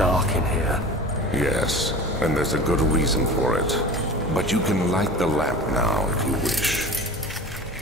dark in here. Yes, and there's a good reason for it. But you can light the lamp now if you wish.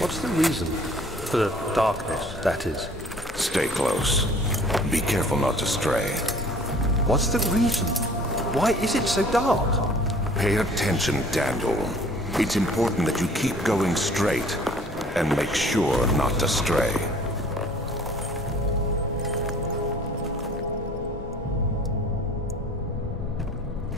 What's the reason? For the darkness, that is. Stay close. Be careful not to stray. What's the reason? Why is it so dark? Pay attention, Daniel. It's important that you keep going straight and make sure not to stray.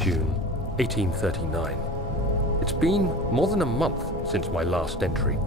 June 1839. It's been more than a month since my last entry.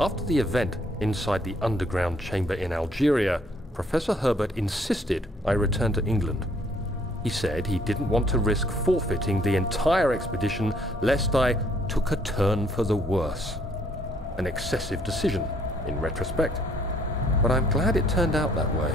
After the event inside the underground chamber in Algeria, Professor Herbert insisted I return to England. He said he didn't want to risk forfeiting the entire expedition lest I took a turn for the worse. An excessive decision, in retrospect. But I'm glad it turned out that way.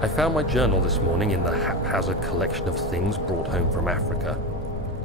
I found my journal this morning in the haphazard collection of things brought home from Africa.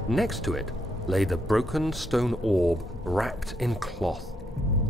Next to it lay the broken stone orb wrapped in cloth.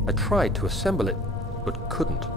I tried to assemble it, but couldn't.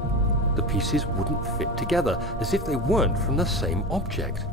The pieces wouldn't fit together, as if they weren't from the same object.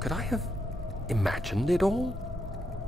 Could I have imagined it all?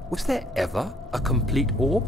Was there ever a complete orb?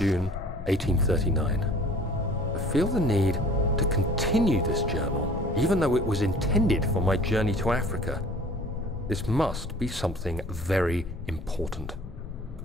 June 1839. I feel the need to continue this journal, even though it was intended for my journey to Africa. This must be something very important.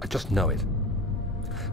I just know it.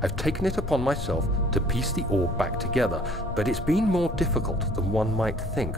I've taken it upon myself to piece the orb back together, but it's been more difficult than one might think.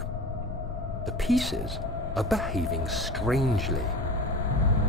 The pieces are behaving strangely.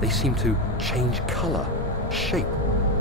They seem to change color, shape,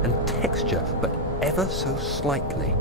and texture, but ever so slightly.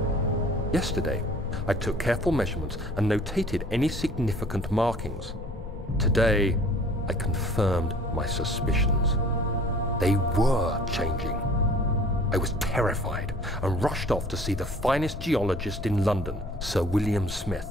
Yesterday, I took careful measurements and notated any significant markings. Today, I confirmed my suspicions. They were changing. I was terrified and rushed off to see the finest geologist in London, Sir William Smith.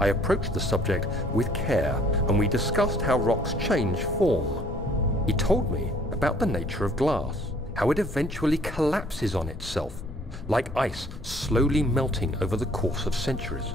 I approached the subject with care, and we discussed how rocks change form. He told me about the nature of glass, how it eventually collapses on itself, like ice slowly melting over the course of centuries.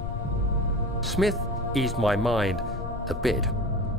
Smith eased my mind a bit,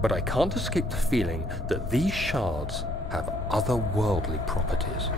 but I can't escape the feeling that these shards have otherworldly properties.